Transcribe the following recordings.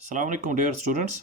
अस्सलाम वालेकुम dear students.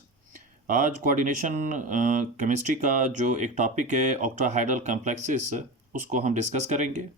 आज कोऑर्डिनेशन केमिस्ट्री का जो एक टॉपिक है ऑक्टाहाइड्रल कॉम्प्लेक्सेस, उसको हम डिस्कस करेंगे।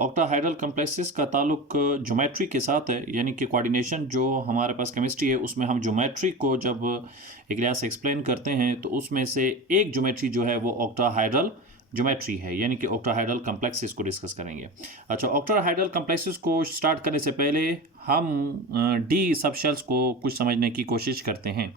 ऑक्टाहाइड्रल कॉम्प्लेक्सेस का ताल्लुक ज्योमेट्री के साथ है, यानी कि कोऑर्डिनेशन जो हमारे पास केमिस्ट्री है उसमें हम ज्योमेट्री को जब एक लिहाज से एक्सप्लेन करते हैं तो उसमें से एक ज्योमेट्री जो है वो ऑक्टाहाइड्रल ज्योमेट्री है, यानी कि ऑक्टाहाइड्रल कॉम्प्लेक्सेस को डिस्कस करेंगे। अच्छा, ऑक्टाहाइड्रल कॉम्प्लेक्सेस को स्टार्ट करने से पहले हम डी सब शेल्स को कुछ समझने की कोशिश करते हैं।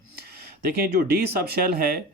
देखें, जो डी सब शेल है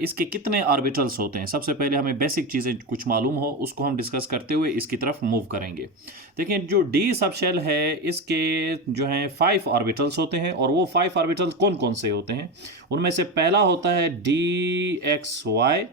इसके कितने ऑर्बिटल्स होते हैं। सबसे पहले हमें बेसिक चीज़ें कुछ मालूम हो उसको हम डिस्कस करते हुए इसकी तरफ मूव करेंगे। देखें, जो डी सब शेल है इसके जो हैं 5 ऑर्बिटल्स होते हैं, और वो 5 ऑर्बिटल्स कौन कौन से होते हैं। उनमें से पहला होता है डी एक्स वाई,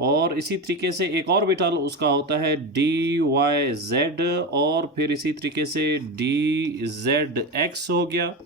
और इसी तरीके से एक ऑर्बिटल उसका होता है डी वाई जेड, और फिर इसी तरीके से डी जेड एक्स हो गया,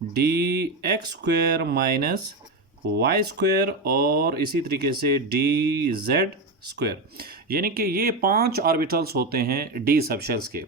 D X square minus Y square, और इसी तरीके से डी जेड स्क्वायर। यानी कि ये 5 ऑर्बिटल्स होते हैं डी सबशेल्स के।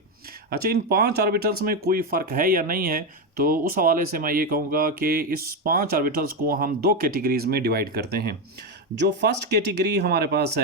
अच्छा, इन 5 ऑर्बिटल्स में कोई फ़र्क है या नहीं है, तो उस हवाले से मैं ये कहूँगा कि इस 5 ऑर्बिटल्स को हम 2 कैटेगरीज में डिवाइड करते हैं। जो फर्स्ट कैटेगरी हमारे पास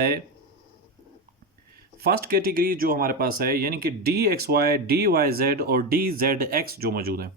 है, यानी कि D X Y, D Y Z और डी जेड एक्स जो मौजूद हैं,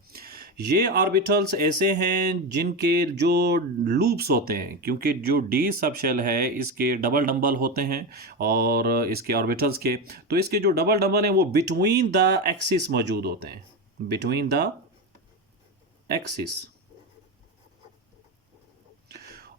ये ऑर्बिटल्स ऐसे हैं जिनके जो लूप्स होते हैं, क्योंकि जो डी सब शेल है इसके डबल डंबल होते हैं और इसके ऑर्बिटल्स के, तो इसके जो डबल डंबल हैं वो बिटवीन द एक्सिस मौजूद होते हैं, बिटवीन द एक्सिस।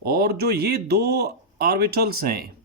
और जो ये 2 ऑर्बिटल्स हैं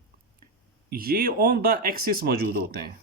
ये ऑन द एक्सिस मौजूद होते हैं,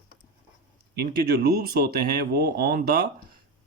इनके जो लूप्स होते हैं वो ऑन द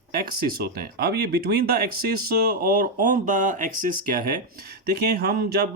एक्सिस होते हैं। अब ये बिटवीन द एक्सिस और ऑन द एक्सिस क्या है। देखें, हम जब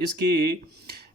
इसकी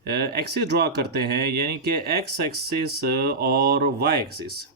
एक्सिस ड्रा करते हैं, यानी कि एक्स एक्सिस और वाई एक्सिस,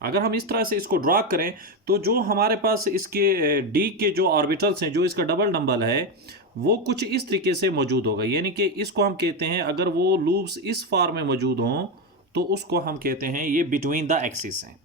अगर हम इस तरह से इसको ड्रा करें तो जो हमारे पास इसके डी के जो ऑर्बिटल्स हैं, जो इसका डबल डंबल है, वो कुछ इस तरीके से मौजूद होगा। यानी कि इसको हम कहते हैं, अगर वो लूप्स इस फॉर्म में मौजूद हों तो उसको हम कहते हैं ये बिटवीन द एक्सिस हैं।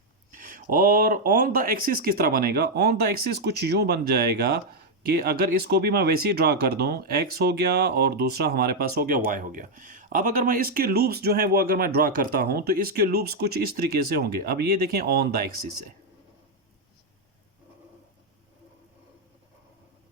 और ऑन द एक्सिस किस तरह बनेगा। ऑन द एक्सिस कुछ यूं बन जाएगा कि अगर इसको भी मैं वैसे ही ड्रा कर दूं, एक्स हो गया और दूसरा हमारे पास हो गया वाई हो गया। अब अगर मैं इसके लूप्स जो हैं वो अगर मैं ड्रा करता हूं तो इसके लूप्स कुछ इस तरीके से होंगे। अब ये देखें, ऑन द एक्सिस है,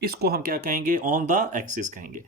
इसको हम क्या कहेंगे, ऑन द एक्सिस कहेंगे।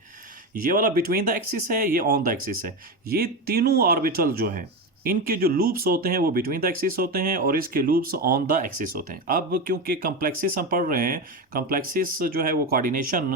ये वाला बिटवीन द एक्सिस है, ये ऑन द एक्सिस है। ये तीनों ऑर्बिटल जो हैं इनके जो लूप्स होते हैं वो बिटवीन द एक्सिस होते हैं और इसके लूप्स ऑन द एक्सिस होते हैं। अब क्योंकि कॉम्प्लेक्सेस हम पढ़ रहे हैं, कॉम्प्लेक्सेस जो है वो कोऑर्डिनेशन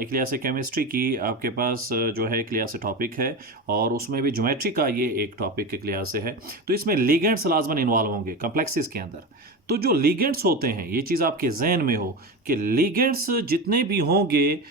एक लिहाज से केमिस्ट्री की आपके पास जो है एक लिहाज से टॉपिक है, और उसमें भी ज्योमेट्री का ये एक टॉपिक एक लिहाज से है। तो इसमें लिगेंड्स लाजमन इन्वॉल्व होंगे कॉम्प्लेक्सेस के अंदर। तो जो लिगेंड्स होते हैं, ये चीज़ आपके जहन में हो कि लिगेंड्स जितने भी होंगे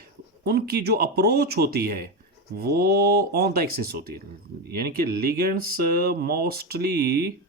उनकी जो अप्रोच होती है वो ऑन द एक्सिस होती है। यानी कि ligands mostly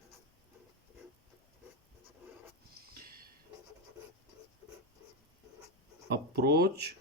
approach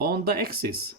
on the axis,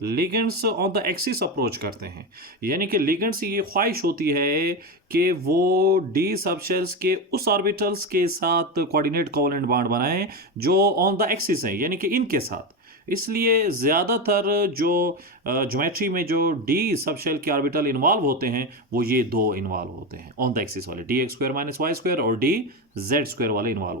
ligands on the axis approach करते हैं। यानी कि लिगेंड्स ये ख्वाहिश होती है कि वो डी सबशेल्स के उस ऑर्बिटल्स के साथ कोऑर्डिनेट कोवेलेंट बॉन्ड बनाएं जो ऑन द एक्सिस हैं, यानी कि इनके साथ। इसलिए ज़्यादातर जो ज्योमेट्री में जो डी सबशेल के ऑर्बिटल इन्वॉल्व होते हैं वो ये 2 इन्वॉल्व होते हैं, ऑन द एक्सिस वाले, D X square minus Y square और डी जेड स्क्वायर वाले इन्वॉल्व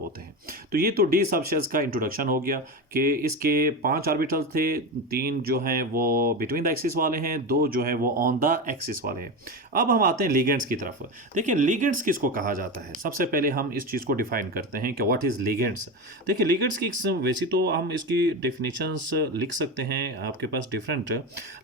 होते हैं। तो ये तो डी सबशेल्स का इंट्रोडक्शन हो गया कि इसके 5 ऑर्बिटल थे, 3 जो हैं वो बिटवीन द एक्सिस वाले हैं, 2 जो हैं वो ऑन द एक्सिस वाले हैं। अब हम आते हैं लिगेंड्स की तरफ। देखिए, लिगेंड्स किसको कहा जाता है। सबसे पहले हम इस चीज़ को डिफाइन करते हैं कि व्हाट इज़ लिगेंड्स। देखिए, लिगेंड्स की वैसे तो हम इसकी डेफिनेशंस लिख सकते हैं आपके पास डिफरेंट,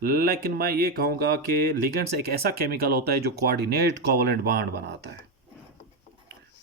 लेकिन मैं ये कहूँगा कि लिगेंड्स एक ऐसा केमिकल होता है जो कोऑर्डिनेट कोवेलेंट बॉन्ड बनाता है।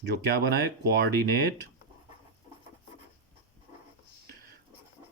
जो क्या बनाए, कोऑर्डिनेट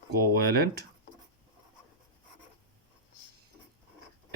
कोवेलेंट,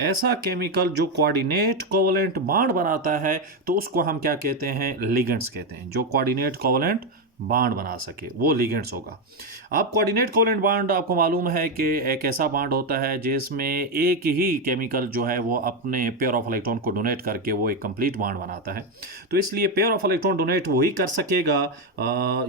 ऐसा केमिकल जो कोऑर्डिनेट कोवेलेंट बॉन्ड बनाता है तो उसको हम क्या कहते हैं, लिगेंड्स कहते हैं। जो कोऑर्डिनेट कोवेलेंट बांड बना सके, वो लिगेंड्स होगा। अब कोऑर्डिनेट कोवेलेंट बांड आपको मालूम है कि एक ऐसा बांड होता है जिसमें एक ही केमिकल जो है वो अपने पेयर ऑफ इलेक्ट्रॉन को डोनेट करके वो एक कंप्लीट बांड बनाता है। तो इसलिए पेयर ऑफ इलेक्ट्रॉन डोनेट वही कर सकेगा,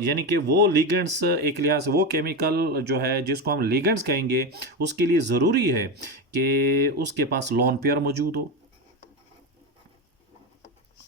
यानी कि वो लिगेंड्स, एक लिहाज से वो केमिकल जो है जिसको हम लिगेंड्स कहेंगे, उसके लिए ज़रूरी है कि उसके पास लोन पेयर मौजूद हो।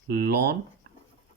लोन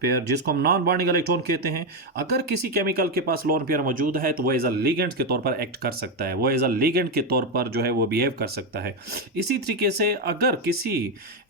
पेयर, जिसको हम नॉन बॉन्डिंग इलेक्ट्रॉन कहते हैं, अगर किसी केमिकल के पास लोन पेयर मौजूद है तो वो एज अ लिगेंड के तौर पर एक्ट कर सकता है, वो एज अ लिगेंड के तौर पर जो है वो बिहेव कर सकता है। इसी तरीके से अगर किसी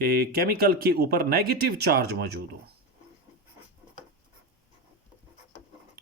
केमिकल के ऊपर नेगेटिव चार्ज मौजूद हो,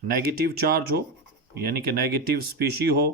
नेगेटिव चार्ज हो यानी कि नेगेटिव स्पीशी हो,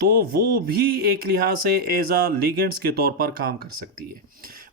तो वो भी एक लिहाज से एज अ लिगेंड्स के तौर पर काम कर सकती है।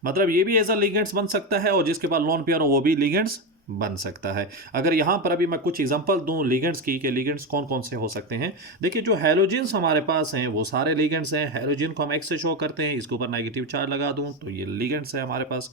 मतलब ये भी एज अ लिगेंड्स बन सकता है और जिसके पास लोन पेयर हो वो भी लिगेंड्स बन सकता है। अगर यहाँ पर अभी मैं कुछ एग्जांपल दूं लिगेंड्स की, कि लिगेंड्स कौन कौन से हो सकते हैं। देखिए, जो हैलोजेंस हमारे पास हैं वो सारे लिगेंड्स हैं। हैलोजन को हम एक्स से शो करते हैं, इसके ऊपर नेगेटिव चार्ज लगा दूं तो ये लिगेंड्स है हमारे पास।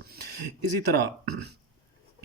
इसी तरह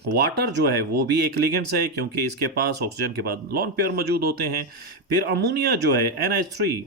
वाटर जो है वो भी एक लिगेंड्स है, क्योंकि इसके पास ऑक्सीजन के बाद लोन पेयर मौजूद होते हैं। फिर अमोनिया जो है NH3,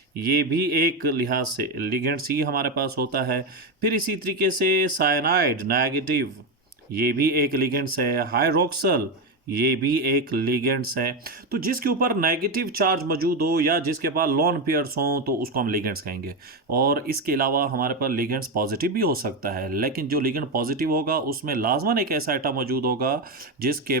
ये भी एक लिहाज से लिगेंड्स ही हमारे पास होता है। फिर इसी तरीके से साइनाइड नेगेटिव, ये भी एक लिगेंड्स है। हाइड्रोक्सल, ये भी एक लिगेंड्स है। तो जिसके ऊपर नेगेटिव चार्ज मौजूद हो या जिसके पास लोन पेयर्स हों तो उसको हम लिगेंड्स कहेंगे। और इसके अलावा हमारे पास लिगेंड्स पॉजिटिव भी हो सकता है, लेकिन जो लिगेंड पॉजिटिव होगा उसमें लाजमन एक ऐसा एटम मौजूद होगा जिसके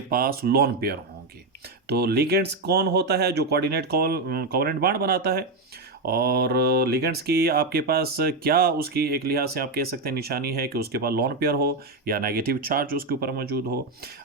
पास लोन पेयर होंगे। तो लिगेंड्स कौन होता है? जो कोऑर्डिनेट कोवेलेंट बॉन्ड बनाता है। और लिगेंड्स की आपके पास क्या उसकी एक लिहाज से आप कह सकते हैं निशानी है कि उसके पास लोन पेयर हो या नेगेटिव चार्ज उसके ऊपर मौजूद हो।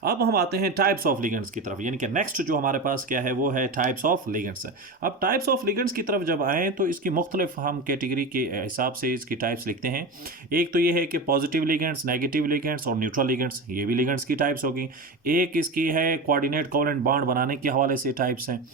अब हम आते हैं टाइप्स ऑफ लिगेंड्स की तरफ, यानी कि नेक्स्ट जो हमारे पास क्या है वो है टाइप्स ऑफ लिगेंड्स। अब टाइप्स ऑफ लिगेंड्स की तरफ जब आएँ तो इसकी मुख्तलिफ हम कैटेगरी के हिसाब से इसकी टाइप्स लिखते हैं। एक तो ये है कि पॉजिटिव लिगेंड्स, नेगेटिव लिगेंड्स और न्यूट्रल लिगेंड्स, ये भी लिगेंड्स की टाइप्स होगी। एक इसकी है कोऑर्डिनेट कोवेलेंट बॉन्ड बनाने के हवाले से टाइप्स हैं।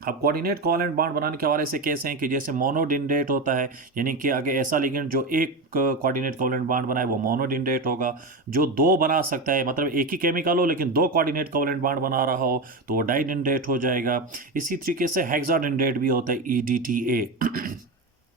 अब कोऑर्डिनेट कोवेलेंट बॉन्ड बनाने के हवाले से कैसे हैं कि जैसे मोनोडिंडेट होता है, यानी कि अगर ऐसा लिगेंड जो एक कोऑर्डिनेट कोवेलेंट बॉन्ड बनाए वो मोनोडिंडेट होगा। जो दो बना सकता है, मतलब एक ही केमिकल हो लेकिन दो कोऑर्डिनेट कोवेलेंट बॉन्ड बना रहा हो तो वो डाइडिंडेट हो जाएगा। इसी तरीके से हेक्साडिंडेट भी होता है, EDTA।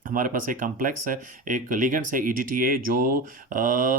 हमारे पास एक कम्प्लेक्स है, एक लिगेंड्स है EDTA जो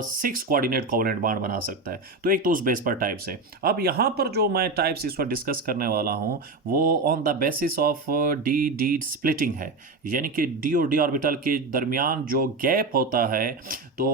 6 कोऑर्डिनेट कोवेलेंट बॉन्ड बना सकता है। तो एक तो उस बेस पर टाइप्स है। अब यहाँ पर जो मैं टाइप्स इस पर डिस्कस करने वाला हूँ वो on the basis of D splitting है, यानी कि डी और डी ऑर्बिटल के दरमियान जो गैप होता है तो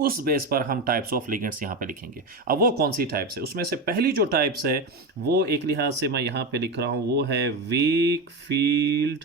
उस बेस पर हम टाइप्स ऑफ लिगेंड्स यहाँ पे लिखेंगे। अब वो कौन सी टाइप्स है? उसमें से पहली जो टाइप्स है वो एक लिहाज से मैं यहाँ पे लिख रहा हूँ वो है वीक फील्ड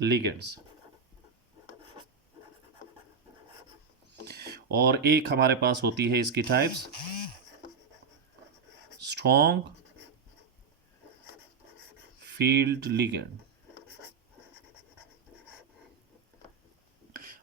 लिगेंड्स। और एक हमारे पास होती है इसकी टाइप्स स्ट्रॉन्ग फील्ड लिगेंड।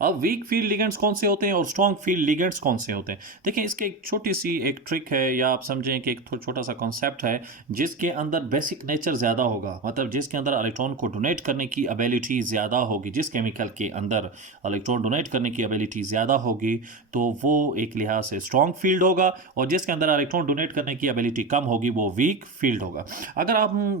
अब वीक फील्ड लिगेंड्स कौन से होते हैं और स्ट्रॉन्ग फील्ड लिगेंड्स कौन से होते हैं? देखिए, इसके एक छोटी सी एक ट्रिक है, या आप समझें कि एक छोटा सा कॉन्सेप्ट है जिसके अंदर बेसिक नेचर ज़्यादा होगा, मतलब जिसके अंदर इलेक्ट्रॉन को डोनेट करने की एबिलिटी ज़्यादा होगी। जिस केमिकल के अंदर इलेक्ट्रॉन डोनेट करने की एबिलिटी ज़्यादा होगी तो वो एक लिहाज से स्ट्रॉन्ग फील्ड होगा, और जिसके अंदर इलेक्ट्रॉन डोनेट करने की एबिलिटी कम होगी वो वीक फील्ड होगा। अगर आप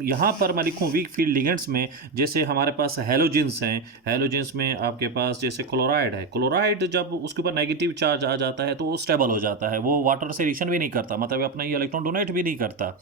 यहाँ पर मैं लिखूँ वीक फील्ड लिगेंड्स में, जैसे हमारे पास हैलोजेंस हैं, हैलोजेंस में आपके पास जैसे क्लोराइड है। क्लोराइड जब उसके ऊपर नेगेटिव चार्ज आ जाता है तो वो स्टेबल हो जाता है, वो वाटर से रिएक्शन भी नहीं करता, मतलब अपना ये इलेक्ट्रॉन डोनेट भी नहीं करता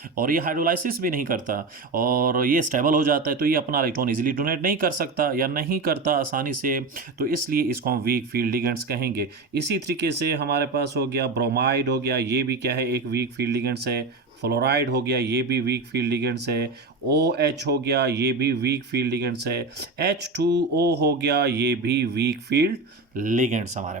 और ये हाइड्रोलाइसिस भी नहीं करता, और ये स्टेबल हो जाता है तो ये अपना इलेक्ट्रॉन इजीली डोनेट नहीं कर सकता या नहीं करता आसानी से, तो इसलिए इसको हम वीक फील्ड लिगेंड्स कहेंगे। इसी तरीके से हमारे पास हो गया ब्रोमाइड हो गया, ये भी क्या है, एक वीक फील्ड लिगेंड्स है। फ्लोराइड हो गया, ये भी वीक फील्ड लिगेंड्स है। OH हो गया, ये भी वीक फील्ड लिगेंड्स है। H2O हो गया, ये भी वीक फील्ड लिगेंड्स हमारे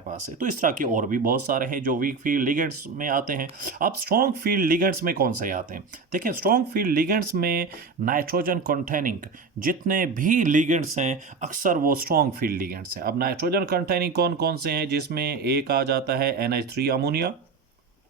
पास है। तो इस तरह के और भी बहुत सारे हैं जो वीक फील्ड लिगेंड्स में आते हैं। अब स्ट्रॉन्ग फील्ड लिगेंड्स में कौन से आते हैं? देखें, स्ट्रॉन्ग फील्ड लिगेंड्स में नाइट्रोजन कंटेनिंग जितने भी लिगेंड्स हैं अक्सर वो स्ट्रॉन्ग फील्ड लिगेंड्स हैं। अब नाइट्रोजन कंटेनिंग कौन कौन से हैं? जिसमें एक आ जाता है NH3 अमोनिया,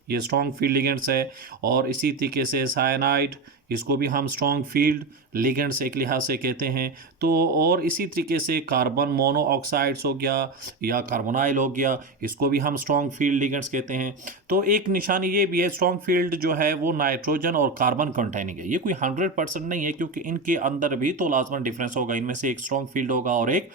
ये स्ट्रॉन्ग फील्ड लिगेंड्स है। और इसी तरीके से साइनाइड, इसको भी हम स्ट्रॉन्ग फील्ड लिगेंड्स एक लिहाज से कहते हैं। तो और इसी तरीके से कार्बन मोनोऑक्साइड्स हो गया या कार्बोनाइल हो गया, इसको भी हम स्ट्रॉन्ग फील्ड लिगेंड्स कहते हैं। तो एक निशानी ये भी है, स्ट्रॉन्ग फील्ड जो है वो नाइट्रोजन और कार्बन कंटेनिंग है। ये कोई 100% नहीं है, क्योंकि इनके अंदर भी तो लाजमन डिफरेंस होगा, इनमें से एक स्ट्रॉन्ग फील्ड होगा और एक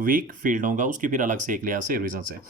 वीक फील्ड होगा, उसकी फिर अलग से एक लिहाज से रीजन है।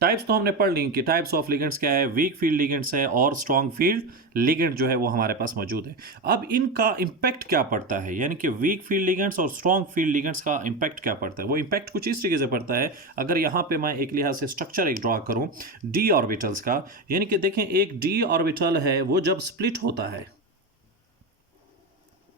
टाइप्स तो हमने पढ़ ली कि टाइप्स ऑफ लिगेंड्स क्या है, वीक फील्ड लिगेंड्स है और स्ट्रॉन्ग फील्ड लिगेंड जो है वो हमारे पास मौजूद है। अब इनका इंपैक्ट क्या पड़ता है, यानी कि वीक फील्ड लिगेंड्स और स्ट्रॉन्ग फील्ड लिगेंड्स का इंपैक्ट क्या पड़ता है। वो इंपैक्ट कुछ इस तरीके से पड़ता है, अगर यहाँ पे मैं एक लिहाज से स्ट्रक्चर एक ड्रॉ करूँ डी ऑर्बिटल्स का, यानी कि देखें एक डी ऑर्बिटल है वो जब स्प्लिट होता है,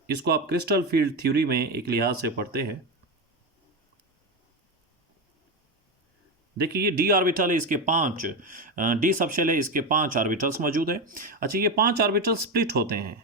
इसको आप क्रिस्टल फील्ड थ्योरी में एक लिहाज से पढ़ते हैं। देखिए ये डी ऑर्बिटल है, इसके 5 डी सबशेल है, इसके 5 ऑर्बिटल्स मौजूद है। अच्छा, ये 5 ऑर्बिटल स्प्लिट होते हैं,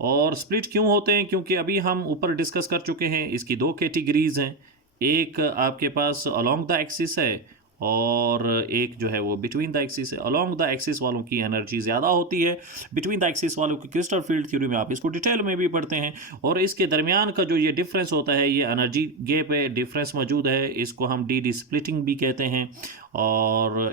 और स्प्लिट क्यों होते हैं, क्योंकि अभी हम ऊपर डिस्कस कर चुके हैं इसकी 2 कैटेगरीज हैं। एक आपके पास अलोंग द एक्सिस है और एक जो है वो बिटवीन द एक्सिस है। अलोंग द एक्सिस वालों की एनर्जी ज़्यादा होती है, बिटवीन द एक्सिस वालों की क्रिस्टल फील्ड थ्योरी में आप इसको डिटेल में भी पढ़ते हैं। और इसके दरमियान का जो ये डिफरेंस होता है, ये एनर्जी गैप है, डिफरेंस मौजूद है, इसको हम डी डी स्प्लिटिंग भी कहते हैं, और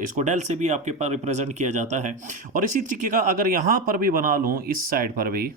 इसको डेल से भी आपके पास रिप्रेजेंट किया जाता है। और इसी तरीके का अगर यहाँ पर भी बना लूँ, इस साइड पर भी,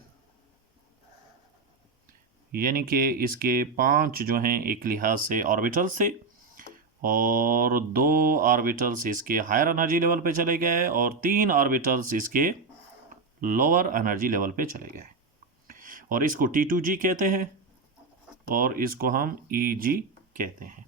यानी कि इसके 5 जो हैं एक लिहाज से ऑर्बिटल्स थे, और 2 ऑर्बिटल्स इसके हायर एनर्जी लेवल पे चले गए और 3 ऑर्बिटल्स इसके लोअर एनर्जी लेवल पे चले गए, और इसको T2G कहते हैं और इसको हम EG कहते हैं।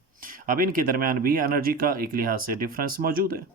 अब इनके दरमियान भी एनर्जी का एक लिहाज से डिफरेंस मौजूद है।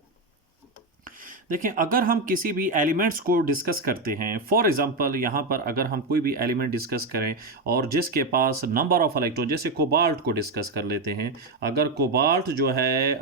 देखें, अगर हम किसी भी एलिमेंट्स को डिस्कस करते हैं, फॉर एग्जांपल यहाँ पर अगर हम कोई भी एलिमेंट डिस्कस करें और जिसके पास नंबर ऑफ इलेक्ट्रॉन, जैसे कोबाल्ट को डिस्कस कर लेते हैं। अगर कोबाल्ट जो है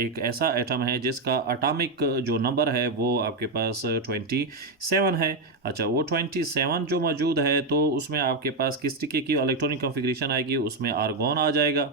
एक ऐसा एटम है जिसका एटॉमिक जो नंबर है वो आपके पास 27 है। अच्छा, वो 27 जो मौजूद है, तो उसमें आपके पास किस तरीके की इलेक्ट्रॉनिक कॉन्फ़िगरेशन आएगी, उसमें आर्गॉन आ जाएगा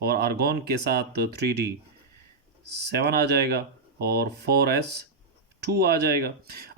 और आर्गॉन के साथ 3d7 आ जाएगा और 4s2 आ जाएगा।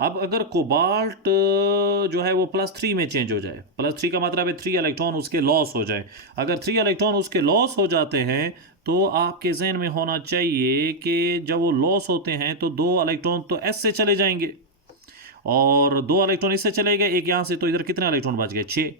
अब अगर कोबाल्ट जो है वो +3 में चेंज हो जाए, +3 का मतलब है 3 इलेक्ट्रॉन उसके लॉस हो जाए। अगर 3 इलेक्ट्रॉन उसके लॉस हो जाते हैं, तो आपके जहन में होना चाहिए कि जब वो लॉस होते हैं तो 2 इलेक्ट्रॉन तो s से चले जाएंगे और 2 इलेक्ट्रॉन इससे चले गए, एक यहाँ से, तो इधर कितने इलेक्ट्रॉन बच गए, 6।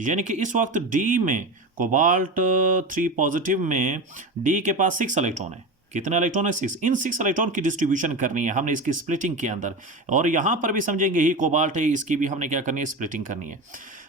यानी कि इस वक्त D में, कोबाल्ट 3 पॉजिटिव में D के पास 6 इलेक्ट्रॉन है। कितने इलेक्ट्रॉन है, 6। इन 6 इलेक्ट्रॉन की डिस्ट्रीब्यूशन करनी है हमने इसकी स्प्लिटिंग के अंदर, और यहाँ पर भी समझेंगे ही कोबाल्ट है, इसकी भी हमने क्या करनी है, स्प्लिटिंग करनी है।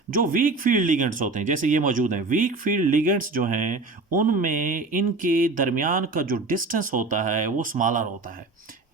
जो वीक फील्ड लिगेंड्स होते हैं, जैसे ये मौजूद हैं, वीक फील्ड लिगेंड्स जो हैं उनमें इनके दरमियान का जो डिस्टेंस होता है वो स्मॉलर होता है,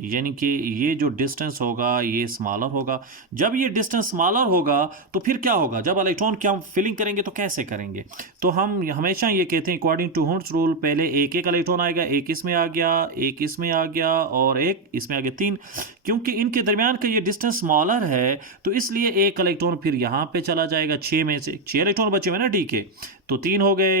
यानी कि ये जो डिस्टेंस होगा ये स्मॉलर होगा। जब ये डिस्टेंस स्मॉलर होगा तो फिर क्या होगा, जब इलेक्ट्रॉन की हम फिलिंग करेंगे तो कैसे करेंगे, तो हम हमेशा ये कहते हैं अकॉर्डिंग टू हुंड्स रूल, पहले एक इलेक्ट्रॉन आएगा, एक इसमें आ गया, एक इसमें आ गया और एक इसमें आ गया, 3। क्योंकि इनके दरमियान का ये डिस्टेंस स्मॉलर है तो इसलिए एक इलेक्ट्रॉन फिर यहाँ पे चला जाएगा। 6 में से 6 इलेक्ट्रॉन बचे हुए ना डी के, तो 3 हो गए,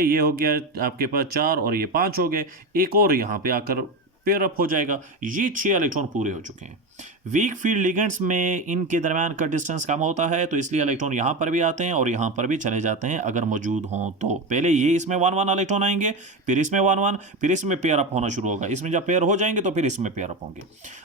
ये हो गया आपके पास 4 और ये 5 हो गए, एक और यहाँ पे आकर पेयर अप हो जाएगा। ये 6 इलेक्ट्रॉन पूरे हो चुके हैं। वीक फील्ड लिगेंड्स में इनके दरमियान का डिस्टेंस कम होता है, तो इसलिए इलेक्ट्रॉन यहाँ पर भी आते हैं और यहाँ पर भी चले जाते हैं अगर मौजूद हों तो। पहले ये इसमें 1 1 इलेक्ट्रॉन आएंगे, फिर इसमें 1 1, फिर इसमें पेयर अप होना शुरू होगा। इसमें जब पेयर हो जाएंगे तो फिर इसमें पेयर अप होंगे।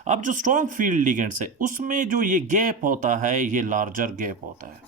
अब जो स्ट्रॉन्ग फील्ड लिगेंड्स है उसमें जो ये गैप होता है ये लार्जर गैप होता है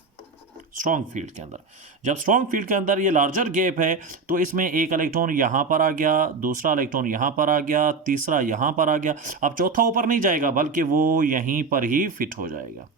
स्ट्रॉन्ग फील्ड के अंदर। जब स्ट्रॉन्ग फील्ड के अंदर ये लार्जर गैप है तो इसमें एक इलेक्ट्रॉन यहाँ पर आ गया, दूसरा इलेक्ट्रॉन यहाँ पर आ गया, तीसरा यहाँ पर आ गया, अब चौथा ऊपर नहीं जाएगा बल्कि वो यहीं पर ही फिट हो जाएगा।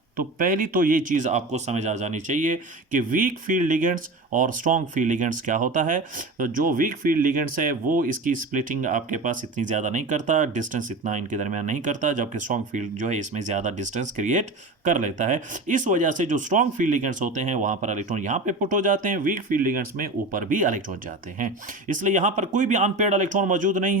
तो पहली तो ये चीज़ आपको समझ आ जानी चाहिए कि वीक फील्ड लिगेंड्स और स्ट्रॉन्ग फील्ड लिगेंड्स क्या होता है। तो जो वीक फील्ड लिगेंड्स है वो इसकी स्प्लिटिंग आपके पास इतनी ज़्यादा नहीं करता, डिस्टेंस इतना इनके दरमियान नहीं करता, जबकि स्ट्रॉन्ग फील्ड जो है इसमें ज़्यादा डिस्टेंस क्रिएट कर लेता है। इस वजह से जो स्ट्रॉन्ग फील्ड लिगेंड्स होते हैं वहाँ पर इलेक्ट्रॉन यहाँ पे पुट हो जाते हैं, वीक फील्ड लिगेंड्स में ऊपर भी इलेक्ट्रॉन जाते हैं, इसलिए यहाँ पर कोई भी अनपेयर्ड इलेक्ट्रॉन मौजूद नहीं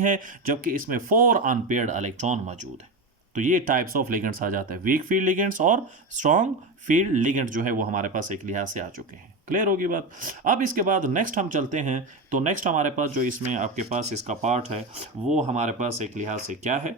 है, जबकि इसमें 4 अनपेयर्ड इलेक्ट्रॉन मौजूद है। तो ये टाइप्स ऑफ लिगेंड्स आ जाते हैं, वीक फील्ड लिगेंड्स और स्ट्रॉन्ग फील्ड लिगेंड्स जो है वो हमारे पास एक लिहाज से आ चुके हैं। क्लियर होगी बात। अब इसके बाद नेक्स्ट हम चलते हैं, तो नेक्स्ट हमारे पास जो इसमें आपके पास इसका पार्ट है वो हमारे पास एक लिहाज से क्या है,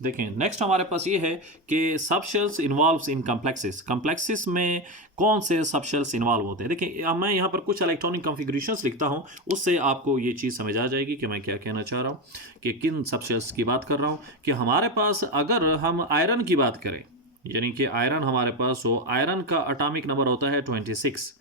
देखें नेक्स्ट हमारे पास ये है कि सबशेल्स इन्वॉल्व्स इन कम्प्लेक्सिस। कम्प्लेक्सिस में कौन से सबशेल्स इन्वॉल्व होते हैं? देखिए अब मैं यहाँ पर कुछ इलेक्ट्रॉनिक कॉन्फ़िगरेशंस लिखता हूँ, उससे आपको ये चीज़ समझ आ जाएगी कि मैं क्या कहना चाह रहा हूँ, कि किन सबशेल्स की बात कर रहा हूँ। कि हमारे पास अगर हम आयरन की बात करें, यानी कि आयरन हमारे पास हो, आयरन का एटॉमिक नंबर होता है 26।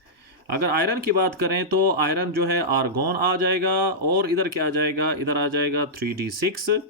अगर आयरन की बात करें तो आयरन जो है आर्गोन आ जाएगा, और इधर क्या आ जाएगा, इधर आ जाएगा 3d6,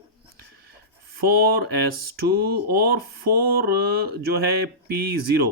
4s2 और 4 जो है p0।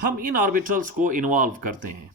हम इन ऑर्बिटल्स को इन्वॉल्व करते हैं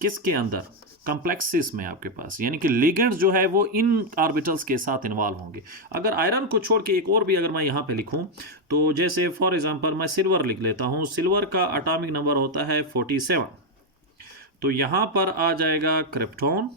किसके अंदर? कम्प्लेक्सिस में आपके पास, यानी कि लिगेंड्स जो है वो इन ऑर्बिटल्स के साथ इन्वॉल्व होंगे। अगर आयरन को छोड़ के एक और भी अगर मैं यहाँ पे लिखूँ, तो जैसे फॉर एग्जांपल मैं सिल्वर लिख लेता हूँ। सिल्वर का एटॉमिक नंबर होता है 47, तो यहाँ पर आ जाएगा क्रिप्टॉन,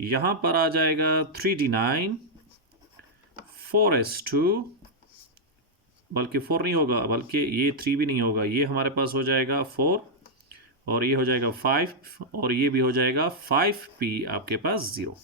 यहाँ पर आ जाएगा 3d9, 4s2, बल्कि 4 नहीं होगा, बल्कि ये 3 भी नहीं होगा, ये हमारे पास हो जाएगा 4, और ये हो जाएगा 5, और ये भी हो जाएगा 5p आपके पास 0,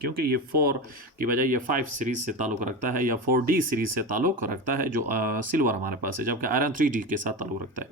क्योंकि ये 4 की बजाय ये 5 सीरीज से ताल्लुक़ रखता है, या 4d सीरीज से ताल्लुक़ रखता है जो सिल्वर हमारे पास है, जबकि आयरन 3d के साथ ताल्लुक़ रखता है।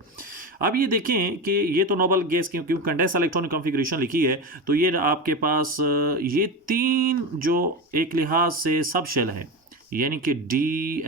अब ये देखें कि ये तो नोबल गैस क्योंकि कंडेंस इलेक्ट्रॉनिक कॉन्फ़िगरेशन लिखी है, तो ये आपके पास ये 3 जो एक लिहाज से सब शेल है, यानी कि d,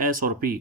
s और p,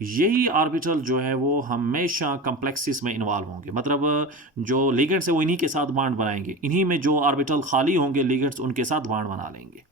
यही ऑर्बिटल जो है वो हमेशा कम्प्लेक्सिस में इन्वॉल्व होंगे। मतलब जो लिगेंड्स है वो इन्हीं के साथ बॉन्ड बनाएंगे, इन्हीं में जो ऑर्बिटल खाली होंगे लिगेंड्स उनके साथ बॉन्ड बना लेंगे।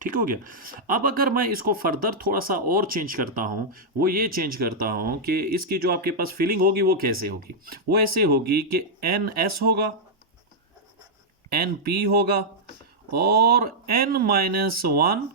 ठीक हो गया। अब अगर मैं इसको फर्दर थोड़ा सा और चेंज करता हूँ, वो ये चेंज करता हूँ कि इसकी जो आपके पास फीलिंग होगी वो कैसे होगी? वो ऐसे होगी कि NS होगा, NP होगा, और N-1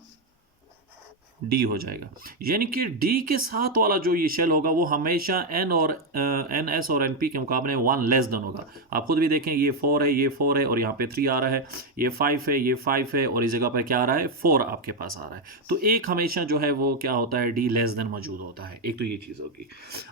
D हो जाएगा। यानी कि D के साथ वाला जो ये शेल होगा वो हमेशा NS और NP के मुकाबले 1 लेस देन होगा। आप खुद भी देखें, ये 4 है, ये 4 है, और यहाँ पे 3 आ रहा है, ये 5 है, ये 5 है, और इस जगह पर क्या आ रहा है, 4 आपके पास आ रहा है। तो एक हमेशा जो है वो क्या होता है, D लेस देन मौजूद होता है। एक तो ये चीज़ होगी।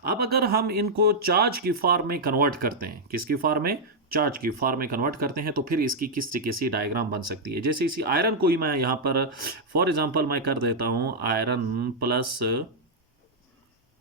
अब अगर हम इनको चार्ज की फॉर्म में कन्वर्ट करते हैं, किसकी फॉर्म में? चार्ज की फॉर्म में कन्वर्ट करते हैं, तो फिर इसकी किस तरीके से डायग्राम बन सकती है। जैसे इसी आयरन को ही मैं यहाँ पर फॉर एग्जांपल मैं कर देता हूँ आयरन प्लस,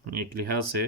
एक लिहाज से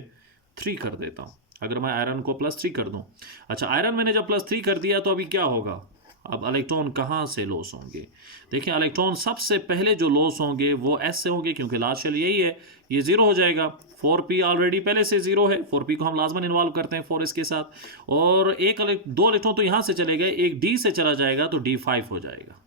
3 कर देता हूँ। अगर मैं आयरन को +3 कर दूँ, अच्छा आयरन मैंने जब +3 कर दिया तो अभी क्या होगा? अब इलेक्ट्रॉन कहाँ से लॉस होंगे? देखिए इलेक्ट्रॉन सबसे पहले जो लॉस होंगे वो S से होंगे, क्योंकि लास्ट शेल यही है, ये 0 हो जाएगा। 4p ऑलरेडी पहले से 0 है, 4p को हम लाजमन इन्वॉल्व करते हैं 4s के साथ, और दो इलेक्ट्रॉन तो यहाँ से चले गए, एक D से चला जाएगा तो D5 हो जाएगा।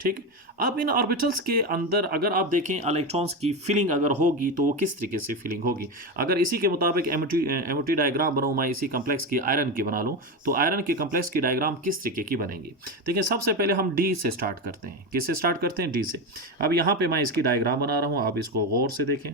ठीक। अब इन ऑर्बिटल्स के अंदर अगर आप देखें इलेक्ट्रॉन्स की फिलिंग अगर होगी तो वो किस तरीके से फिलिंग होगी? अगर इसी के मुताबिक एमओटी डायग्राम बनाऊँ मैं, इसी कम्प्लेक्स की आयरन की बना लूँ, तो आयरन के कम्प्लेक्स की डायग्राम किस तरीके की बनेगी? देखिए सबसे पहले हम डी से स्टार्ट करते हैं। किससे स्टार्ट करते हैं? डी से। अब यहाँ पर मैं इसकी डायग्राम बना रहा हूँ, आप इसको गौर से देखें।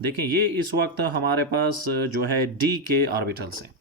देखें ये इस वक्त हमारे पास जो है डी के ऑर्बिटल्स हैं।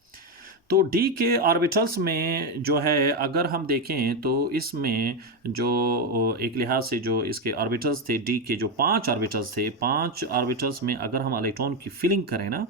तो D के ऑर्बिटल्स में जो है अगर हम देखें तो इसमें जो एक लिहाज से जो इसके ऑर्बिटल्स थे, D के जो 5 ऑर्बिटल्स थे, 5 ऑर्बिटल्स में अगर हम इलेक्ट्रॉन की फिलिंग करें ना,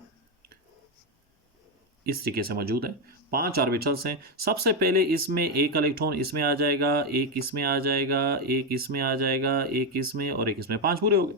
इस तरीके से मौजूद है। 5 ऑर्बिटल्स हैं। सबसे पहले इसमें एक इलेक्ट्रॉन इसमें आ जाएगा, एक इसमें आ जाएगा, एक इसमें आ जाएगा, एक इसमें, और एक इसमें, 5 पूरे हो गए।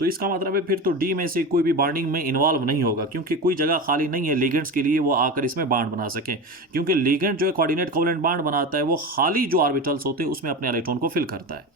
तो इसका मतलब है फिर तो डी में से कोई भी बॉन्डिंग में इन्वॉल्व नहीं होगा, क्योंकि कोई जगह खाली नहीं है लिगेंड्स के लिए वो आकर इसमें बॉन्ड बना सकें, क्योंकि लिगेंड जो है कोऑर्डिनेट कोवलेंट बॉन्ड बनाता है, वो खाली जो ऑर्बिटल्स होते हैं उसमें अपने इलेक्ट्रॉन को फिल करता है।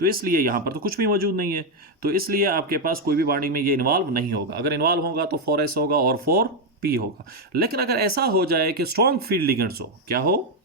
तो इसलिए यहाँ पर तो कुछ भी मौजूद नहीं है, तो इसलिए आपके पास कोई भी बॉन्डिंग में ये इन्वॉल्व नहीं होगा। अगर इन्वॉल्व होगा तो 4s होगा और 4p होगा। लेकिन अगर ऐसा हो जाए कि स्ट्रॉन्ग फील्ड लिगेंड्स हो, क्या हो?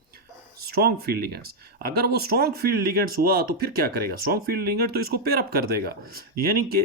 Strong field ligands. अगर वो स्ट्रॉन्ग फील्ड लिगेंड्स हुआ तो फिर क्या करेगा? स्ट्रॉन्ग फील्ड लिगेंड तो इसको पेयर अप कर देगा, यानी कि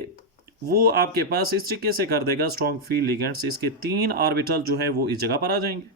वो आपके पास इस तरीके से कर देगा स्ट्रॉन्ग फील्ड लिगेंड्स, इसके 3 ऑर्बिटल जो है वो इस जगह पर आ जाएंगे,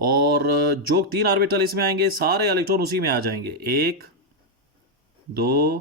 और जो 3 ऑर्बिटल इसमें आएंगे सारे इलेक्ट्रॉन उसी में आ जाएंगे। 1 2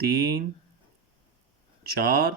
3 4,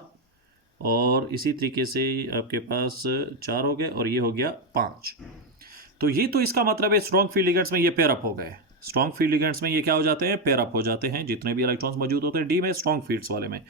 और इसी तरीके से आपके पास 4 हो गए, और ये हो गया 5। तो ये तो इसका मतलब है स्ट्रॉन्ग फील्ड लिगेंड्स में ये पेयर अप हो गए। स्ट्रॉन्ग फील्ड लिगेंड्स में ये क्या हो जाते हैं, पेयर अप हो जाते हैं, जितने भी इलेक्ट्रॉन्स मौजूद होते हैं डी में, स्ट्रॉन्ग फील्ड्स वाले में।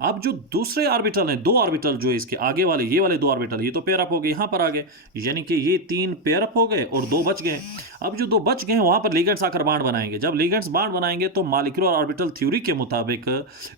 अब जो दूसरे ऑर्बिटल हैं, 2 ऑर्बिटल जो इसके आगे वाले, ये वाले 2 ऑर्बिटल, ये तो पेयर अप हो गए, यहां पर आ गए, यानी कि ये 3 पेयर अप हो गए और 2 बच गए। अब जो 2 बच गए हैं वहां पर लिगेंड्स आकर बांड बनाएंगे। जब लिगेंड्स बांड बनाएंगे तो मॉलिक्यूलर ऑर्बिटल थ्योरी के मुताबिक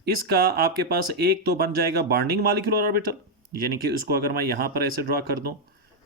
इसका आपके पास एक तो बन जाएगा बॉन्डिंग मॉलिक्यूलर ऑर्बिटल, यानी कि इसको अगर मैं यहां पर ऐसे ड्रॉ कर दूं,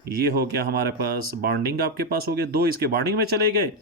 ये हो गया हमारे पास बॉन्डिंग, आपके पास हो गए 2 इसके बॉन्डिंग में चले गए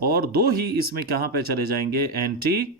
और 2 ही इसमें कहां पे चले जाएंगे, एंटी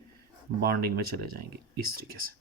बॉन्डिंग में चले जाएंगे। इस तरीके से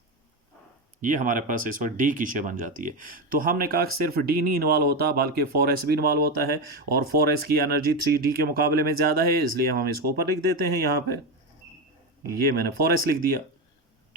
ये हमारे पास इस वक्त डी की शेप बन जाती है। तो हमने कहा कि सिर्फ डी नहीं इन्वॉल्व होता बल्कि 4s भी इन्वॉल्व होता है और 4s की एनर्जी 3d के मुकाबले में ज़्यादा है, इसलिए हम इसको ऊपर लिख देते हैं। यहाँ पे ये मैंने 4s लिख दिया,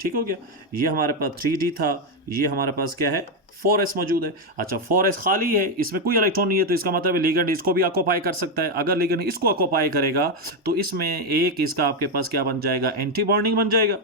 ठीक हो गया। ये हमारे पास 3d था, ये हमारे पास क्या है, 4s मौजूद है। अच्छा 4s खाली है, इसमें कोई इलेक्ट्रॉन नहीं है, तो इसका मतलब लिगेंड इसको भी ऑक्यूपाई कर सकता है। अगर लिगेंड इसको ऑक्यूपाई करेगा तो इसमें एक इसका आपके पास क्या बन जाएगा, एंटी बॉन्डिंग बन जाएगा।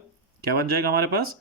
क्या बन जाएगा हमारे पास,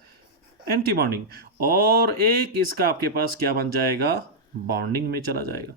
एंटी बॉन्डिंग, और एक इसका आपके पास क्या बन जाएगा, बॉन्डिंग में चला जाएगा,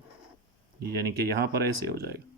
यानी कि यहां पर ऐसे हो जाएगा।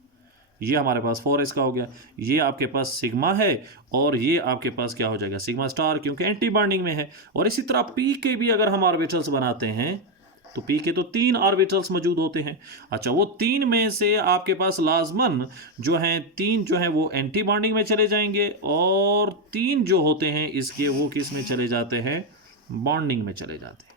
ये हमारे पास 4s का हो गया, ये आपके पास सिग्मा है और ये आपके पास क्या हो जाएगा, सिग्मा स्टार, क्योंकि एंटी बॉन्डिंग में है। और इसी तरह पी के भी अगर हम ऑर्बिटल्स बनाते हैं तो पी के तो 3 ऑर्बिटल्स मौजूद होते हैं। अच्छा वो 3 में से आपके पास लाजमन जो हैं 3 जो हैं वो एंटी बॉन्डिंग में चले जाएंगे और 3 जो होते हैं इसके वो किस में चले जाते हैं, बॉन्डिंग में चले जाते हैं।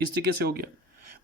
इस तरीके से हो गया,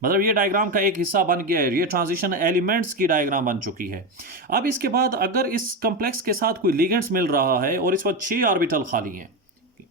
मतलब ये डायग्राम का एक हिस्सा बन गया है, ये ट्रांजिशन एलिमेंट्स की डायग्राम बन चुकी है। अब इसके बाद अगर इस कॉम्प्लेक्स के साथ कोई लिगेंड्स मिल रहा है और इस वक्त 6 ऑर्बिटल खाली हैं,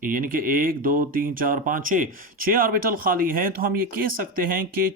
यानी कि 1 2 3 4 5 6 ऑर्बिटल खाली हैं, तो हम ये कह सकते हैं कि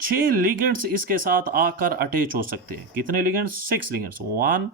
6 लिगेंड्स इसके साथ आकर अटैच हो सकते हैं। कितने लिगेंड्स, 6 लिगेंड्स, 1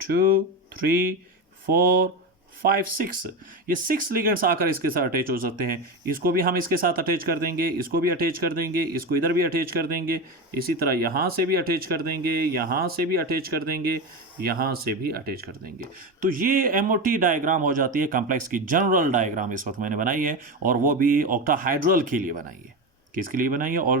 2 3 4 5 6, ये 6 लिगेंड्स आकर इसके साथ अटैच हो सकते हैं। इसको भी हम इसके साथ अटैच कर देंगे, इसको भी अटैच कर देंगे, इसको इधर भी अटैच कर देंगे, इसी तरह यहाँ से भी अटैच कर देंगे, यहाँ से भी अटैच कर देंगे, यहाँ से भी अटैच कर देंगे। तो ये एमओटी डायग्राम हो जाती है, कॉम्प्लेक्स की जनरल डायग्राम इस वक्त मैंने बनाई है, और वो भी ऑक्टाहाइड्रल के लिए बनाई है। किसके लिए बनाई है, और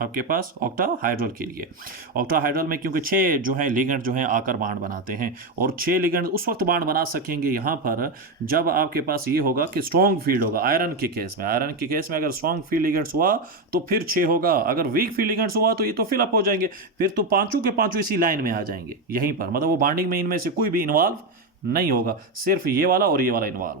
आपके पास ऑक्टाहाइड्रल के लिए। ऑक्टाहाइड्रल में क्योंकि 6 जो हैं लिगेंड जो हैं आकर बांड बनाते हैं, और 6 लिगेंड उस वक्त बांड बना सकेंगे यहाँ पर जब आपके पास ये होगा कि स्ट्रॉन्ग फील्ड होगा। आयरन के केस में, आयरन के केस में अगर स्ट्रॉन्ग फील्ड लिगेंड्स हुआ तो फिर 6 होगा, अगर वीक फील्ड लिगेंड्स हुआ तो ये तो फिल अप हो जाएंगे, फिर तो पांचों के पांचों इसी लाइन में आ जाएंगे यहीं पर, मतलब वो बॉन्डिंग में इनमें से कोई भी इन्वॉल्व नहीं होगा, सिर्फ ये वाला और ये वाला इन्वॉल्व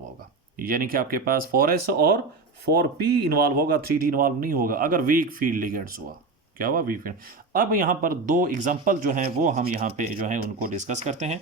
होगा। यानी कि आपके पास 4s और 4p इन्वॉल्व होगा, 3d इन्वॉल्व नहीं होगा अगर वीक फील्ड लिगेंड्स हुआ। क्या हुआ, वीक फील्ड। अब यहाँ पर 2 एग्जांपल जो हैं वो हम यहाँ पे जो है उनको डिस्कस करते हैं।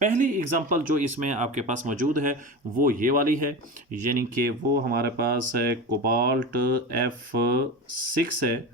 पहली एग्जांपल जो इसमें आपके पास मौजूद है वो ये वाली है, यानी कि वो हमारे पास है कोबाल्ट F6 है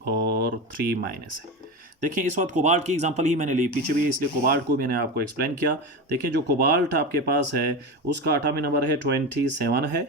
और 3- है। देखिए इस वक्त कोबाल्ट की एग्जांपल ही मैंने ली, पीछे भी इसलिए कोबाल्ट को मैंने आपको एक्सप्लेन किया। देखिए जो कोबाल्ट आपके पास है उसका एटॉमिक नंबर है 27 है,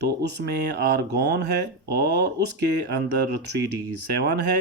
तो उसमें आर्गॉन है और उसके अंदर 3d7 है,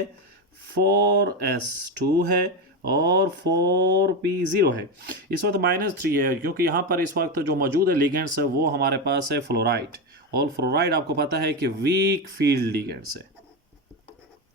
4s2 है और 4p0 है। इस वक्त -3 है क्योंकि यहाँ पर इस वक्त जो मौजूद है लिगेंड्स वो हमारे पास है फ्लोराइड, और फ्लोराइड आपको पता है कि वीक फील्ड लिगेंड्स है,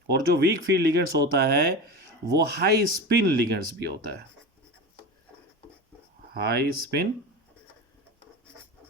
और जो वीक फील्ड लिगेंड्स होता है वो हाई स्पिन लिगेंड्स भी होता है, हाई स्पिन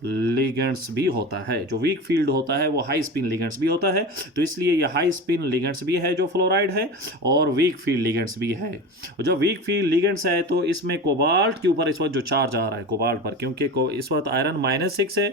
लिगेंड्स भी होता है। जो वीक फील्ड होता है वो हाई स्पिन लिगेंड्स भी होता है, तो इसलिए ये हाई स्पिन लिगेंड्स भी है जो फ्लोराइड है, और वीक फील्ड लिगेंड्स भी है। जो वीक फील्ड लिगेंड्स है तो इसमें कोबाल्ट के ऊपर इस वक्त जो चार्ज आ रहा है कोबाल्ट पर, क्योंकि इस वक्त आयरन -6 है,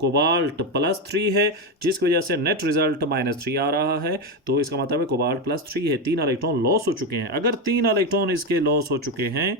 कोबाल्ट +3 है, जिसकी वजह से नेट रिजल्ट -3 आ रहा है। तो इसका मतलब है कोबाल्ट +3 है, 3 इलेक्ट्रॉन लॉस हो चुके हैं। अगर 3 इलेक्ट्रॉन इसके लॉस हो चुके हैं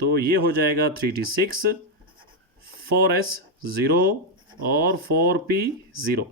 तो ये हो जाएगा 3d6, 4s0 और 4p0,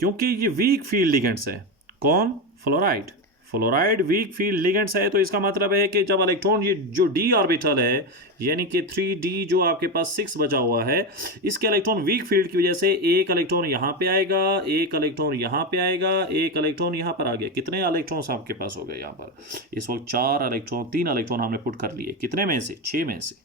क्योंकि ये वीक फील्ड लिगेंड्स है। कौन, fluoride. Fluoride weak field ligands है, तो इसका मतलब है कि जब इलेक्ट्रॉन ये जो d ऑर्बिटल है यानी कि 3d जो आपके पास 6 बचा हुआ है, इसके इलेक्ट्रॉन वीक फील्ड की वजह से एक इलेक्ट्रॉन यहाँ पे आएगा, एक इलेक्ट्रॉन यहाँ पे आएगा, एक इलेक्ट्रॉन यहाँ पर आ गया। कितने इलेक्ट्रॉन्स आपके पास हो गए यहाँ पर इस वक्त, 4 इलेक्ट्रॉन, 3 इलेक्ट्रॉन हमने पुट कर लिए। कितने में से, 6 में से।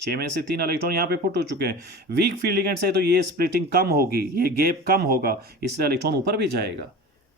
6 में से 3 इलेक्ट्रॉन यहाँ पे पुट हो चुके हैं। वीक फील्ड लिगेंड से तो ये स्प्लिटिंग कम होगी, ये गैप कम होगा, इसलिए इलेक्ट्रॉन ऊपर भी जाएगा।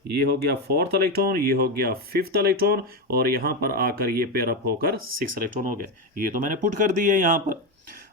ये हो गया 4th इलेक्ट्रॉन, ये हो गया 5th इलेक्ट्रॉन, और यहाँ पर आकर ये पेयर अप होकर 6 इलेक्ट्रॉन हो गए। ये तो मैंने पुट कर दी है यहाँ पर।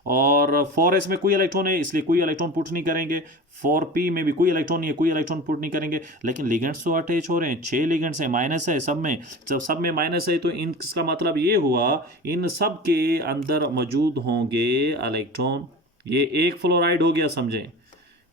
और 4s में कोई इलेक्ट्रॉन है इसलिए कोई इलेक्ट्रॉन पुट नहीं करेंगे। 4p में भी कोई इलेक्ट्रॉन नहीं है, कोई इलेक्ट्रॉन पुट नहीं करेंगे। लेकिन लिगेंड्स तो अटैच हो रहे हैं, 6 लिगेंड्स हैं, माइनस है सब में। जब सब में माइनस है तो इसका मतलब ये हुआ इन सब के अंदर मौजूद होंगे इलेक्ट्रॉन। ये एक फ्लोराइड हो गया समझें,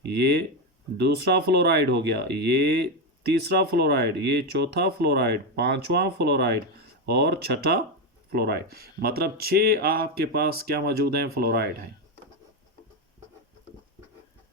ये दूसरा फ्लोराइड हो गया, ये तीसरा फ्लोराइड, ये चौथा फ्लोराइड, पांचवा फ्लोराइड और छठा फ्लोराइड। मतलब 6 आपके पास क्या मौजूद है, फ्लोराइड है।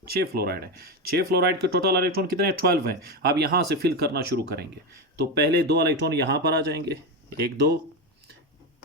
6 फ्लोराइड है। 6 फ्लोराइड के टोटल इलेक्ट्रॉन कितने हैं, 12 हैं। अब यहां से फिल करना शुरू करेंगे। तो पहले 2 इलेक्ट्रॉन यहां पर आ जाएंगे, 1 2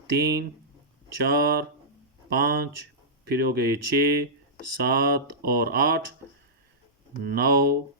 3 4 5, फिर हो गए 6 7 और 8 9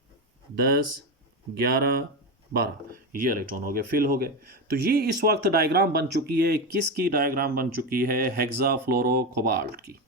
10 11 12, ये इलेक्ट्रॉन हो गए, फिल हो गए। तो ये इस वक्त डायग्राम बन चुकी है, किसकी डायग्राम बन चुकी है, हेक्साफ्लोरोकोबाल्ट की।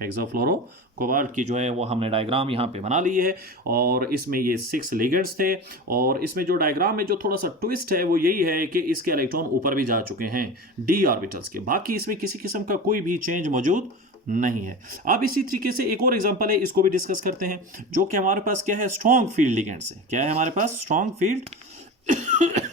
हेक्साफ्लोरोकोबाल्ट की जो है वो हमने डायग्राम यहाँ पे बना ली है। और इसमें ये 6 लिगेंड्स थे। और इसमें जो डायग्राम में जो थोड़ा सा ट्विस्ट है वो यही है कि इसके इलेक्ट्रॉन ऊपर भी जा चुके हैं डी ऑर्बिटल्स के, बाकी इसमें किसी किस्म का कोई भी चेंज मौजूद नहीं है। अब इसी तरीके से एक और एग्जांपल है, इसको भी डिस्कस करते हैं, जो कि हमारे पास क्या है, स्ट्रॉन्ग फील्ड लिगेंड्स है। क्या है हमारे पास, स्ट्रॉन्ग फील्ड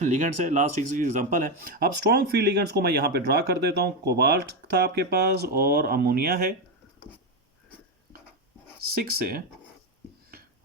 लिगेंड्स है। लास्ट एग्जांपल है। अब स्ट्रॉन्ग फील्ड लिगेंड्स को मैं यहां पे ड्रा कर देता हूं। कोबाल्ट था आपके पास और अमोनिया है, 6 है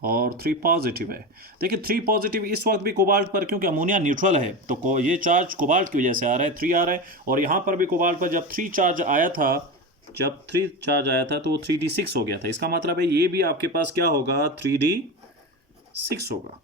और 3 पॉजिटिव है। देखिए 3 पॉजिटिव इस वक्त भी कोबाल्ट पर, क्योंकि अमोनिया न्यूट्रल है तो ये चार्ज कोबाल्ट की वजह से आ रहा है, 3 आ रहा है। और यहां पर भी कोबाल्ट पर जब 3 चार्ज आया था, तो वो 3d6 हो गया था। इसका मतलब है ये भी आपके पास क्या होगा, 3d6 होगा।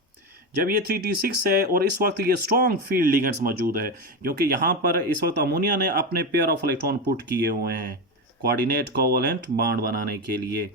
जब ये 3d6 है और इस वक्त ये स्ट्रॉन्ग फील्ड लिगेंड्स मौजूद है, क्योंकि यहां पर इस वक्त अमोनिया ने अपने पेयर ऑफ इलेक्ट्रॉन पुट किए हुए हैं कोऑर्डिनेट कोवलेंट बॉन्ड बनाने के लिए।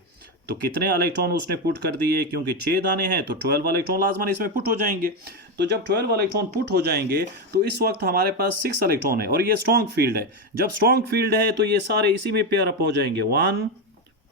तो कितने इलेक्ट्रॉन उसने पुट कर दिए, क्योंकि 6 दाने हैं तो 12 इलेक्ट्रॉन लाजमन इसमें पुट हो जाएंगे। तो जब 12 इलेक्ट्रॉन पुट हो जाएंगे तो इस वक्त हमारे पास 6 इलेक्ट्रॉन है और ये स्ट्रॉन्ग फील्ड है। जब स्ट्रॉन्ग फील्ड है तो ये सारे इसी में पेयर अप हो जाएंगे, 1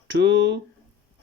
2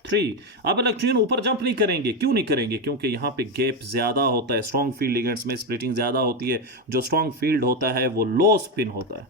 3। अब इलेक्ट्रॉन ऊपर जंप नहीं करेंगे। क्यों नहीं करेंगे, क्योंकि यहाँ पे गैप ज्यादा होता है। स्ट्रॉन्ग फील्ड लिगेंड्स में स्प्लिटिंग ज्यादा होती है। जो स्ट्रॉन्ग फील्ड होता है वो लो स्पिन होता है,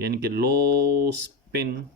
यानी कि लो स्पिन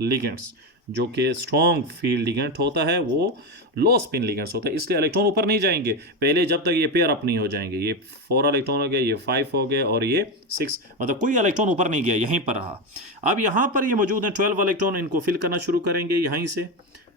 लिगेंड्स, जो कि स्ट्रॉन्ग फील्ड लिगेंड होता है वो लो स्पिन लिगेंड्स होता है। इसलिए इलेक्ट्रॉन ऊपर नहीं जाएंगे पहले, जब तक ये पेयर अप नहीं हो जाएंगे। ये 4 इलेक्ट्रॉन हो गए, ये 5 हो गए और ये 6, मतलब कोई इलेक्ट्रॉन ऊपर नहीं गया, यहीं पर रहा। अब यहाँ पर ये मौजूद है 12 इलेक्ट्रॉन, इनको फिल करना शुरू करेंगे यहीं से।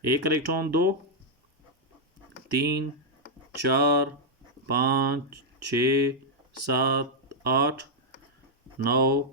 1 इलेक्ट्रॉन, 2 3 4 5 6 7 8 9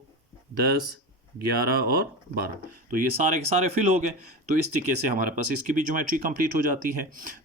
10 11 और 12, तो ये सारे के सारे फिल हो गए। तो इस तरीके से हमारे पास इसकी भी ज्योमेट्री कंप्लीट हो जाती है।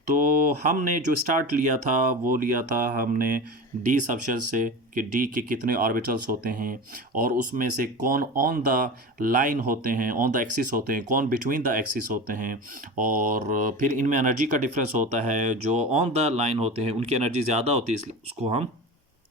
तो हमने जो स्टार्ट लिया था वो लिया था हमने डी सबशेल से, कि डी के कितने ऑर्बिटल्स होते हैं और उसमें से कौन ऑन द लाइन होते हैं, ऑन द एक्सिस होते हैं, कौन बिटवीन द एक्सिस होते हैं। और फिर इनमें एनर्जी का डिफरेंस होता है। जो ऑन द लाइन होते हैं उनकी एनर्जी ज़्यादा होती है, इसलिए उसको हम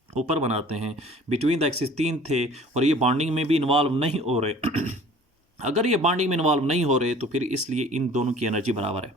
ऊपर बनाते हैं। बिटवीन द एक्सिस 3 थे और ये बॉन्डिंग में भी इन्वॉल्व नहीं हो रहे। अगर ये बॉन्डिंग में इन्वॉल्व नहीं हो रहे तो फिर इसलिए इन दोनों की एनर्जी बराबर है,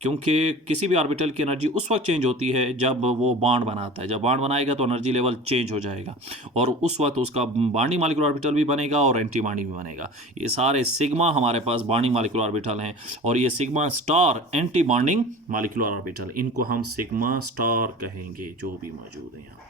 क्योंकि किसी भी ऑर्बिटल की एनर्जी उस वक्त चेंज होती है जब वो बॉन्ड बनाता है। जब बॉन्ड बनाएगा तो एनर्जी लेवल चेंज हो जाएगा और उस वक्त उसका बॉन्डिंग मॉलिक्यूलर ऑर्बिटल भी बनेगा और एंटी बॉन्डिंग भी बनेगा। ये सारे सिग्मा हमारे पास बॉन्डिंग मॉलिक्यूलर ऑर्बिटल हैं और ये sigma star anti bonding molecular orbital, इनको हम सिग्मा स्टार कहेंगे जो भी मौजूद है यहाँ।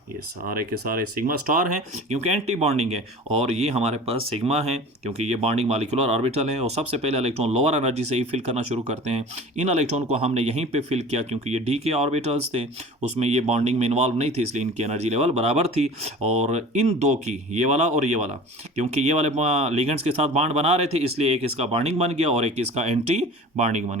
ये सारे के सारे सिग्मा स्टार हैं क्योंकि एंटी बॉन्डिंग है, और ये हमारे पास सिग्मा है क्योंकि ये बॉन्डिंग मॉलिक्यूलर ऑर्बिटल है। और सबसे पहले इलेक्ट्रॉन लोअर एनर्जी से ही फिल करना शुरू करते हैं। इन इलेक्ट्रॉन को हमने यहीं पे फिल किया क्योंकि ये डी के ऑर्बिटल्स थे, उसमें ये बॉन्डिंग में इन्वॉल्व नहीं थे, इसलिए इनकी एनर्जी लेवल बराबर थी। और इन दो की, ये वाला और ये वाला, क्योंकि ये वाले लिगेंड्स के साथ बॉन्ड बना रहे थे इसलिए एक इसका बॉन्डिंग बन गया और एक इसका एंटी बॉन्डिंग बन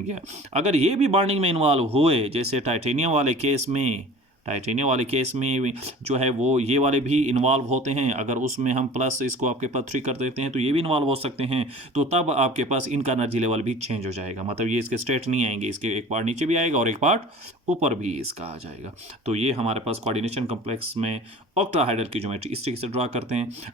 गया। अगर ये भी बॉन्डिंग में इन्वॉल्व हुए, जैसे टाइटेनियम वाले केस में जो है वो ये वाले भी इन्वॉल्व होते हैं, अगर उसमें हम प्लस इसको आपके पास 3 कर देते हैं तो ये भी इन्वॉल्व हो सकते हैं, तो तब आपके पास इनका एनर्जी लेवल भी चेंज हो जाएगा। मतलब ये इसके स्ट्रेट नहीं आएंगे, इसके एक पार्ट नीचे भी आएगा और एक पार्ट ऊपर भी इसका आ जाएगा। तो ये हमारे पास कोऑर्डिनेशन कॉम्प्लेक्स में ऑक्टाहाइड्रल की ज्योमेट्री इस तरीके से ड्रा करते हैं।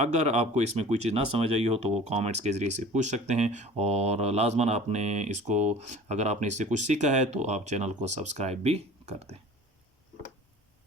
अगर आपको इसमें कोई चीज़ ना समझ आई हो तो वो कमेंट्स के ज़रिए से पूछ सकते हैं, और लाजमन आपने इसको, अगर आपने इससे कुछ सीखा है तो आप चैनल को सब्सक्राइब भी कर दें।